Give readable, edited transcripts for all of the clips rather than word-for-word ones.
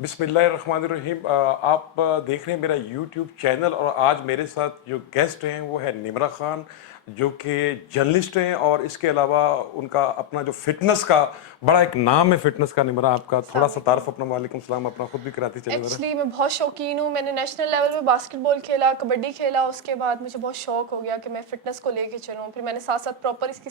بسم اللہ الرحمن الرحیم۔ آپ دیکھ رہے ہیں میرا یوٹیوب چینل، اور آج میرے ساتھ جو گیسٹ ہیں وہ ہے نمرہ خان، جو کہ جرنلسٹ ہیں، اور اس کے علاوہ ان کا اپنا جو فٹنس کا بڑا ایک نام ہے فٹنس کا۔ نمرہ، آپ کا تھوڑا سا تعارف اپنا۔ وعلیکم السلام، اپنا خود بھی کراتی چلے ذرا۔ ایکچولی میں بہت شوقین ہوں، میں نے نیشنل لیول پہ باسکٹ بال کھیلا، کبڈی کھیلا، اس کے بعد مجھے بہت شوق ہو گیا کہ میں فٹنس کو لے کے چلوں۔ پھر میں نے ساتھ ساتھ پراپر اس کی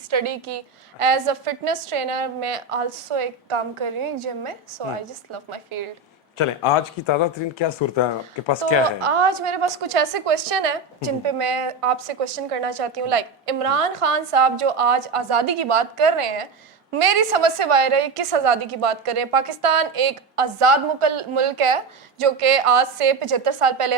اسٹڈی کی۔ ایز اے فٹنس ٹرینر میں آلسو ایک کام کر رہی ہوں ایک جم میں، سو I just love my field. چلیں، آج کی تازہ ترین کیا صورت ہے آپ کے پاس، تو کیا ہے؟ آج میرے پاس کچھ ایسے کویسچن ہیں جن پہ میں آپ سے کویسچن کرنا چاہتی ہوں۔ لائک عمران خان صاحب جو آج آزادی کی بات کر رہے ہیں، میری سمجھ سے باہر ہے کس آزادی کی بات کر رہے ہیں۔ پاکستان ایک آزاد ملک ہے جو کہ آج سے 75 سال پہلے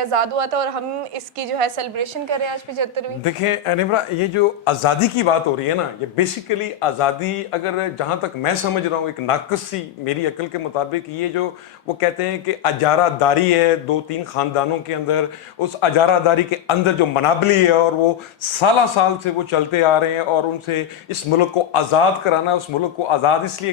آزاد ہوا تھا، اور ہم اس کی جو ہے سیلیبریشن کر رہے ہیں آج 75ویں۔ دیکھیں نمرہ، یہ جو آزادی کی بات ہو رہی ہے نا، یہ بیسیکلی آزادی، اگر جہاں تک میں سمجھ رہا ہوں ایک ناقص سی میری عقل کے مطابق، یہ جو وہ کہتے ہیں کہ اجارہ داری ہے 2-3 خاندانوں کے اندر، اس اجارہ داری کے اندر جو منابلی ہے، اور وہ سالہ سال سے وہ چلتے آ رہے ہیں، اور ان سے اس ملک کو آزاد کرانا ہے۔ اس ملک کو آزاد اس لیے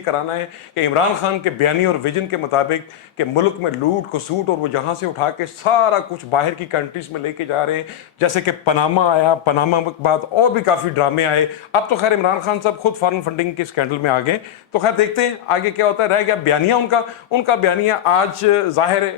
کرانا ہے کہ عمران خان کے بیانی اور ویژن کے مطابق کہ ملک میں لوٹ کسوٹ، اور وہ جہاں سے اٹھا کے سارا کچھ باہر کی کنٹریز میں لے کے جا رہے ہیں، جیسے کہ پناما آیا، پناما کے بعد اور بھی کافی ڈرامے آئے۔ اب تو خیر عمران خان صاحب خود فارن فنڈنگ کے اسکینڈل میں آ گئے، تو خیر دیکھتے ہیں آگے کیا ہوتا ہے۔ رہ گیا بیانیہ ان کا بیانیہ آج ظاہر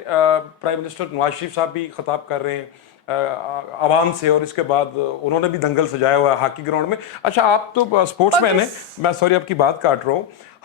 پرائم منسٹر نواز شریف صاحب بھی خطاب کر رہے ہیں عوام سے، اور اس کے بعد انہوں نے بھی دنگل سجایا ہوا ہے ہاکی گراؤنڈ میں۔ اچھا، آپ تو اسپورٹس مین ہیں، میں سوری آپ کی بات کاٹ رہا ہوں۔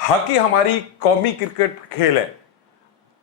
ہاکی ہماری قومی کرکٹ کھیل ہے،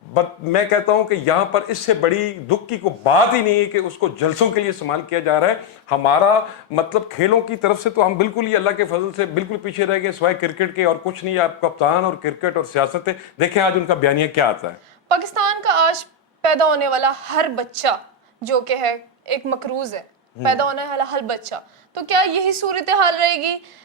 بٹ میں کہتا ہوں کہ یہاں پر اس سے بڑی دکھ کی کوئی بات ہی نہیں ہے کہ اس کو جلسوں کے لیے استعمال کیا جا رہا ہے۔ ہمارا مطلب کھیلوں کی طرف سے تو ہم بالکل ہی اللہ کے فضل سے بالکل پیچھے رہ گئے، سوائے کرکٹ کے اور کچھ نہیں۔ آپ کپتان اور کرکٹ اور سیاست ہے، دیکھیں آج ان کا بیانیہ کیا آتا ہے۔ پاکستان کا آج پیدا ہونے والا ہر بچہ جو کہ ہے ایک مقروض ہے، پیدا ہونے والا ہر بچہ، تو کیا یہی صورتحال رہے گی؟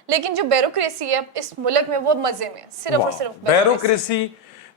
لیکن جو بیوروکریسی ہے اس ملک میں وہ مزے میں صرف اور صرف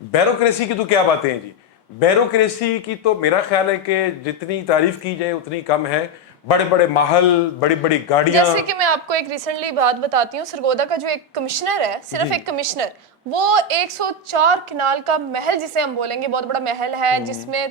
بیوروکریسی کی تو کیا باتیں ہیں جی۔ بیوروکریسی کی تو میرا خیال ہے کہ جتنی تعریف کی جائے اتنی کم ہے۔ بڑے بڑے محل، بڑی بڑی گاڑیاں، جیسے کہ میں آپ کو ایک ریسنٹلی بات بتاتی ہوں، سرگودا کا جو ایک کمشنر ہے، صرف ایک کمشنر، وہ 104 کنال کا محل جسے ہم بولیں گے، بہت بڑا محل ہے جس میں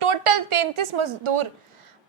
ٹوٹل 33 مزدور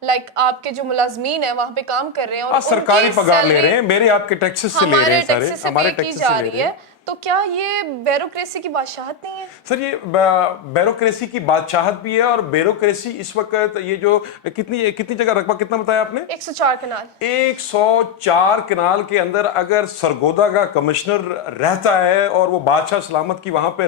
لائک آپ کے جو ملازمین ہیں وہاں پہ کام کر رہے ہیں، اور سرکاری پگار لے رہے ہیں، میرے آپ کے ٹیکسز سے لے رہے ہیں، سارے ہمارے ٹیکسز سے لے رہے ہیں۔ تو کیا یہ بیوروکریسی کی بادشاہت نہیں ہے؟ سر، یہ بیوروکریسی کی بادشاہت بھی ہے، اور بیوروکریسی اس وقت یہ جو کتنی جگہ رقبہ کتنا بتایا آپ نے؟ 104 کنال۔ 104 کنال کے اندر اگر سرگودا کا کمشنر رہتا ہے اور وہ بادشاہ سلامت کی وہاں پہ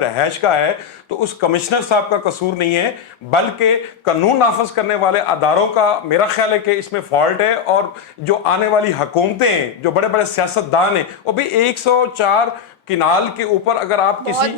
رہائش کا ہے، تو اس کمشنر صاحب کا قصور نہیں ہے، بلکہ قانون نافذ کرنے والے اداروں کا میرا خیال ہے کہ اس میں فالٹ ہے۔ اور جو آنے والی حکومتیں ہیں، جو بڑے بڑے سیاستدان ہیں، وہ بھی 104 کنال کے اوپر اگر آپ کسی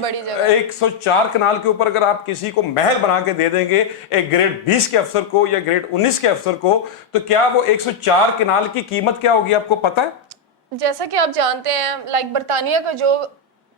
104 کنال کے اوپر اگر آپ کسی کو محل بنا کے دے دیں گے ایک گریڈ 20 کے افسر کو یا گریڈ 19 کے افسر کو، تو کیا وہ 104 کنال کی قیمت کیا ہوگی آپ کو پتہ ہے؟ جیسا کہ آپ جانتے ہیں لائک برطانیہ کا جو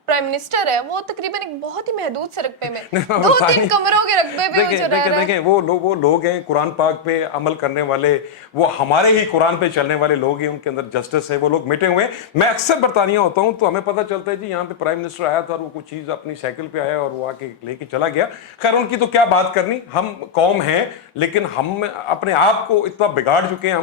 پرائم منسٹر ہے وہ تقریباً ایک بہت ہی محدود سے رقبے میں 2-3 کمروں کے رقبے پہ جو رہ رہا ہے۔ دیکھیں وہ لوگ ہیں قرآن پاک پہ عمل کرنے والے، وہ ہمارے ہی قرآن پہ چلنے والے لوگ ہیں، ان کے اندر جسٹس ہے، وہ لوگ مٹے ہوئے ہیں۔ میں اکثر برطانیہ ہوتا ہوں تو ہمیں پتہ چلتا ہے جی یہاں پہ پرائم منسٹر آیا تھا اور وہ کچھ چیز اپنی سائیکل پہ آیا اور وہ آ کے لے کے چلا گیا۔ خیر ان کی تو کیا بات کرنی، ہم قوم ہیں لیکن ہم اپنے آپ کو اتنا بگاڑ چکے ہیں،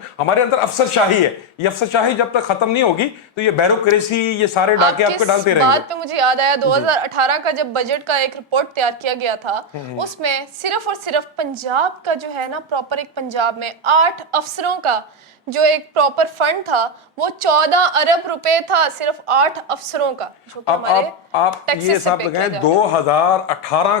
ہمارے اندر افسر شاہی ہے۔ یہ افسر شاہی جب تک ختم نہیں ہوگی تو یہ بیوروکریسی، یہ سارے ڈاکے آپ کو ڈالتے رہیں گے۔ بات پہ مجھے یاد آیا 2018 کا جب بجٹ کا ایک رپورٹ تیار کیا گیا تھا، اس میں صرف اور صرف پنجاب کا جو ہے نا پراپر ایک پنجاب میں 8 افسروں کا جو ایک پراپر فنڈ تھا وہ 14 ارب روپے تھا، صرف 8 افسروں کا، جو کہ ہمارے آپ یہ حساب لگائیں 2018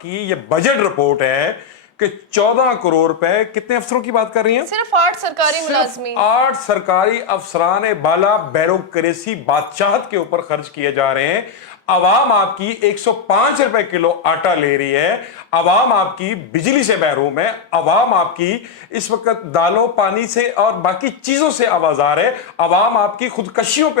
کی یہ بجٹ رپورٹ ہے کہ 14 کروڑ روپے کتنے افسروں کی بات کر رہی ہیں؟ صرف 8 سرکاری ملازمین، 8 سرکاری افسران بالا بیوروکریسی بادشاہت کے اوپر خرچ کیے جا رہے ہیں۔ عوام آپ کی 105 روپے کلو آٹا لے رہی ہے، عوام آپ کی بجلی سے محروم ہے، عوام آپ کی اس وقت دالوں پانی سے اور باقی چیزوں سے آوازار ہے، عوام آپ کی خودکشیوں پہ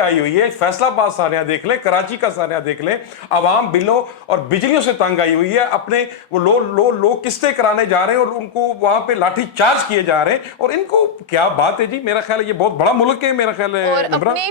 آئی ہوئی ہے۔ فیصلہ آباد سانحہ دیکھ لیں، کراچی کا سانحہ دیکھ لیں، عوام بلوں اور بجلیوں سے تنگ آئی ہوئی ہے۔ اپنے وہ لوگ قسطیں کرانے جا رہے ہیں اور ان کو وہاں پہ لاٹھی چارج کیے جا رہے ہیں، اور ان کو کیا بات ہے جی؟ میرا خیال ہے یہ بہت بڑا ملک ہے، میرا خیال ہے۔ اور اپنی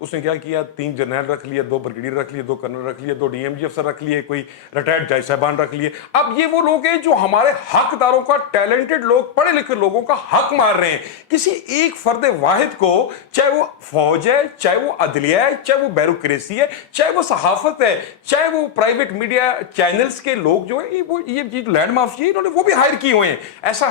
اس نے کیا کیا 3 جرنیل رکھ لیے, 2 بریگیڈیئر رکھ لیے, 2 کرنل رکھ لیے, 2 DMG افسر رکھ لیے, کوئی ریٹائرڈ جج صاحبان رکھ لیے. اب یہ وہ لوگ ہیں جو ہمارے حقداروں کا, ٹیلنٹڈ لوگ, پڑھے لکھے لوگوں کا حق مار رہے ہیں. کسی ایک فرد واحد کو, چاہے وہ فوج ہے, چاہے وہ عدلیہ ہے, چاہے وہ بیوروکریسی ہے, چاہے وہ صحافت ہے, چاہے وہ پرائیویٹ میڈیا چینلز کے لوگ جو ہیں, وہ یہ لینڈ مافیا انہوں نے وہ بھی ہائر کیے ہوئے ہیں. ایسا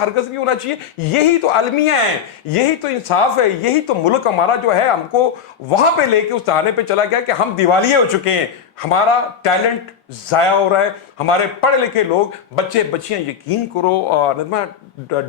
ہرگز نہیں ہونا چاہیے. یہی تو المیہ ہے, یہی تو انصاف ہے, یہی تو ملک ہمارا جو ہے ہم کو وہاں پہ لے کے اس تہانے پہ چلا گیا کہ ہم دیوالیے ہو چکے ہیں, ہمارا ٹیلنٹ ضائع ہو رہا ہے, ہمارے پڑھے لکھے لوگ, بچے بچیاں, یقین کرو نظمہ,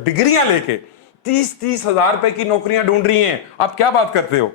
ڈگریاں لے کے 30 ہزار روپے کی نوکریاں ڈھونڈ رہی ہیں. آپ کیا بات کرتے ہو؟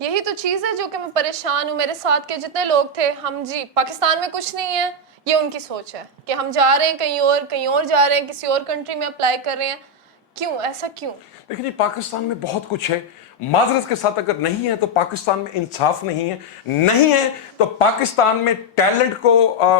یہی تو چیز ہے جو کہ میں پریشان ہوں. میرے ساتھ کے جتنے لوگ تھے, ہم جی پاکستان میں کچھ نہیں ہے, یہ ان کی سوچ ہے کہ ہم جا رہے ہیں کہیں اور جا رہے ہیں, کسی اور کنٹری میں اپلائی کر رہے ہیں. کیوں ایسا کیوں؟ دیکھیں جی, پاکستان میں بہت کچھ ہے. معذرت کے ساتھ اگر نہیں ہے تو پاکستان میں انصاف نہیں ہے, نہیں ہے تو پاکستان میں ٹیلنٹ کو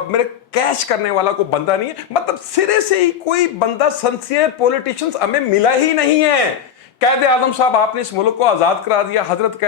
میرے کیچ کرنے والا کو بندہ نہیں ہے. مطلب سرے سے ہی کوئی بندہ سنسیئر پولیٹیشنز ہمیں ملا ہی نہیں ہے. قائد اعظم صاحب, آپ نے اس ملک کو آزاد کرا دیا, حضرت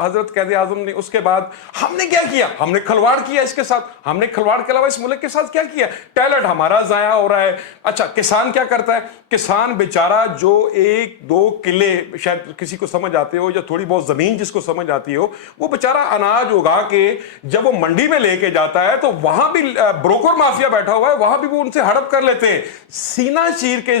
قائد اعظم نے, اس کے بعد ہم نے کیا کیا؟ ہم نے کھلواڑ کیا اس کے ساتھ. ہم نے کھلواڑ کے علاوہ اس ملک کے ساتھ کیا کیا؟ ٹیلنٹ ہمارا ضائع ہو رہا ہے. اچھا, کسان کیا کرتا ہے؟ کسان بیچارہ جو 1-2 کلے, شاید کسی کو سمجھ آتے ہو, یا تھوڑی بہت زمین جس کو سمجھ آتی ہو, وہ بیچارہ اناج اگا کے جب وہ منڈی میں لے کے جاتا ہے تو وہاں بھی بروکر مافیا بیٹھا ہوا ہے, وہاں بھی وہ ان سے ہڑپ کر لیتے ہیں. سینہ چیر کے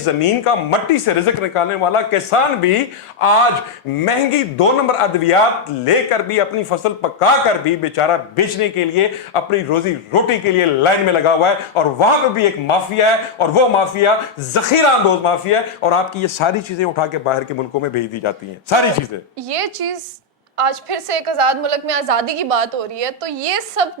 زمین کا مٹی سے رزق نکالنے والا کسان بھی آج مہنگی 2 نمبر ادویات لے کر بھی, اپنی فصل پکا کر بھی بیچارہ بیچنے کے لیے, اپنی روزی روٹی کے لیے لائن میں لگا ہوا ہے. اور وہاں پہ بھی ایک مافیا ہے, اور وہ مافیا ذخیرہ اندوز مافیا ہے, اور آپ کی یہ ساری چیزیں اٹھا کے باہر کے ملکوں میں بھیج دی جاتی ہیں, ساری چیزیں. یہ چیز آج پھر سے ایک آزاد ملک میں آزادی کی بات ہو رہی ہے, تو یہ سب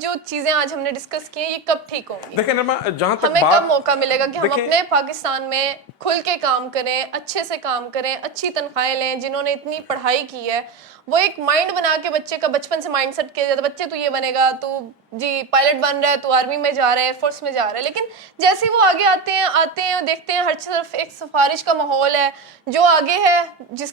جو چیزیں آج ہم نے ڈسکس کی ہیں, یہ کب ٹھیک ہوں گی؟ دیکھیں نرما, جہاں تک ہمیں بات, کب موقع ملے گا کہ ہم اپنے پاکستان میں کھل کے کام کریں, اچھے سے کام کریں, اچھی تنخواہیں لیں؟ جنہوں نے اتنی پڑھائی کی ہے, وہ ایک مائنڈ بنا کے بچے کا بچپن سے مائنڈ سیٹ کیا جاتا ہے, بچے تو یہ بنے گا, تو جی پائلٹ بن رہا ہے, تو آرمی میں جا رہا ہے, ایئر فورس میں جا رہا ہے. لیکن جیسے وہ آگے آتے ہیں دیکھتے ہیں ہر طرف ایک سفارش کا ماحول ہے, جو آگے ہے, جس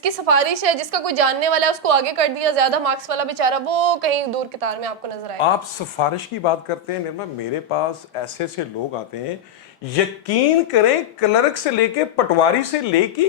کی سفارش ہے, جس کا کوئی جاننے والا ہے, اس کو آگے کر دیا, زیادہ مارکس والا بیچارہ وہ کہیں دور قطار میں آپ کو نظر آئے. آپ سفارش کی بات کرتے ہیں نرما, میرے پاس ایسے لوگ آتے ہیں, یقین کریں کلرک سے لے کے پٹواری سے لے کے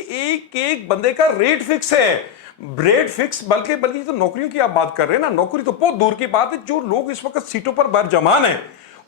ایک بندے کا ریٹ فکس ہے. ریٹ فکس, بلکہ تو نوکریوں کی آپ بات کر رہے ہیں نا, نوکری تو بہت دور کی بات ہے. جو لوگ اس وقت سیٹوں پر برجمان ہیں,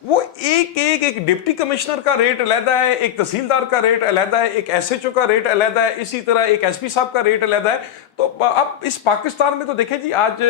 وہ ایک ڈپٹی کمشنر کا ریٹ علیحدہ ہے, ایک تحصیلدار کا ریٹ علیحدہ ہے, ایک SHO کا ریٹ علیحدہ ہے, اسی طرح ایک SP صاحب کا ریٹ علیحدہ ہے. تو اب اس پاکستان میں تو دیکھیں جی, آج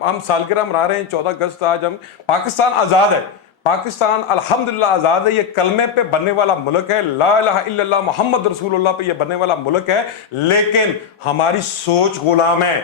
ہم سالگرہ منا رہے ہیں 14 اگست, آج ہم, پاکستان آزاد ہے, پاکستان الحمدللہ آزاد ہے. یہ کلمے پہ بننے والا ملک ہے, لا الہ الا اللہ محمد رسول اللہ پہ یہ بننے والا ملک ہے. لیکن ہماری سوچ غلام ہے,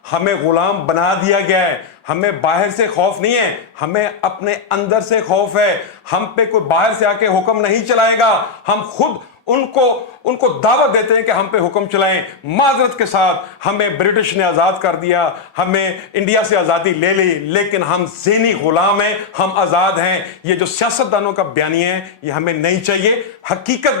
ہمیں غلام بنا دیا گیا ہے. ہمیں باہر سے خوف نہیں ہے, ہمیں اپنے اندر سے خوف ہے. ہم پہ کوئی باہر سے آ کے حکم نہیں چلائے گا, ہم خود ان کو دعوت دیتے ہیں کہ ہم پہ حکم چلائیں. معذرت کے ساتھ, ہمیں برٹش نے آزاد کر دیا, ہمیں انڈیا سے آزادی لے لی, لیکن ہم ذہنی غلام ہیں, ہم آزاد ہیں. یہ جو سیاستدانوں کا بیانیہ ہے, یہ ہمیں نہیں چاہیے. حقیقت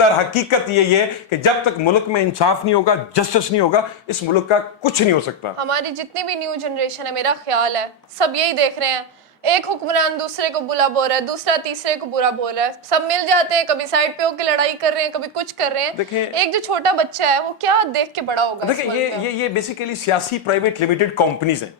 در حقیقت یہ ہے کہ جب تک ملک میں انصاف نہیں ہوگا, جسٹس نہیں ہوگا, اس ملک کا کچھ نہیں ہو سکتا. ہماری جتنی بھی نیو جنریشن ہے, میرا خیال ہے سب یہی دیکھ رہے ہیں, ایک حکمران دوسرے کو برا بول رہا ہے, دوسرا تیسرے کو برا بول رہا ہے, سب مل جاتے ہیں, کبھی سائڈ پہ ہو کے لڑائی کر رہے ہیں, کبھی کچھ کر رہے ہیں. ایک جو چھوٹا بچہ ہے وہ کیا دیکھ کے بڑا ہوگا؟ دیکھیں یہ بیسیکلی سیاسی پرائیویٹ لمیٹڈ کمپنیز ہیں.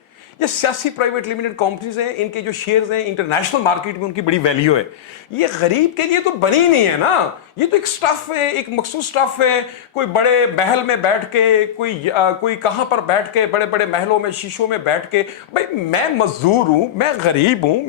یہ سیاسی پرائیویٹ لمیٹڈ کمپنیز ہیں, ان کے جو شیئرز ہیں انٹرنیشنل مارکیٹ میں ان کی بڑی ویلیو ہے. یہ غریب کے لیے تو بنی نہیں ہے نا, یہ تو ایک سٹف ہے, ایک مخصوص سٹف ہے. کوئی بڑے محل میں بیٹھ کے, کوئی کہاں پر بیٹھ کے, بڑے بڑے محلوں میں شیشوں میں بیٹھ کے, بھائی میں مزدور ہوں, میں غریب ہوں,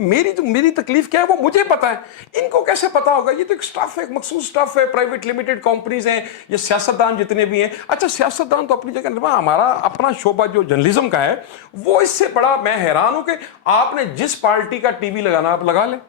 میری تکلیف کیا ہے وہ مجھے پتا ہے, ان کو کیسے پتا ہوگا؟ یہ تو ایک سٹف ہے, ایک مخصوص سٹف ہے, پرائیویٹ لمیٹڈ کمپنیز ہیں. یہ سیاستدان جتنے بھی ہیں, اچھا سیاستدان تو اپنی جگہ, ہمارا اپنا شعبہ جو جرنلزم کا ہے وہ اس سے بڑا, میں حیران ہوں کہ آپ نے جس پارٹی کا ٹی وی لگانا آپ لگا لیں.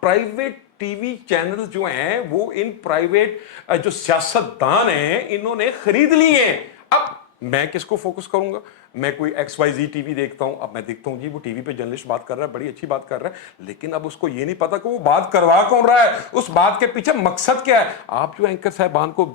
پرائیویٹ ٹی وی چینل جو ہیں وہ ان پرائیویٹ جو سیاستدان ہیں انہوں نے خرید لی ہیں. اب میں کس کو فوکس کروں گا؟ میں کوئی XYZ ٹی وی دیکھتا ہوں, اب میں دیکھتا ہوں جی وہ ٹی وی پہ جرنلسٹ بات کر رہا ہے, بڑی اچھی بات کر رہا ہے, لیکن اب اس کو یہ نہیں پتا کہ وہ بات کروا کون رہا ہے, اس بات کے پیچھے مقصد کیا ہے. آپ جو اینکر صاحبان کو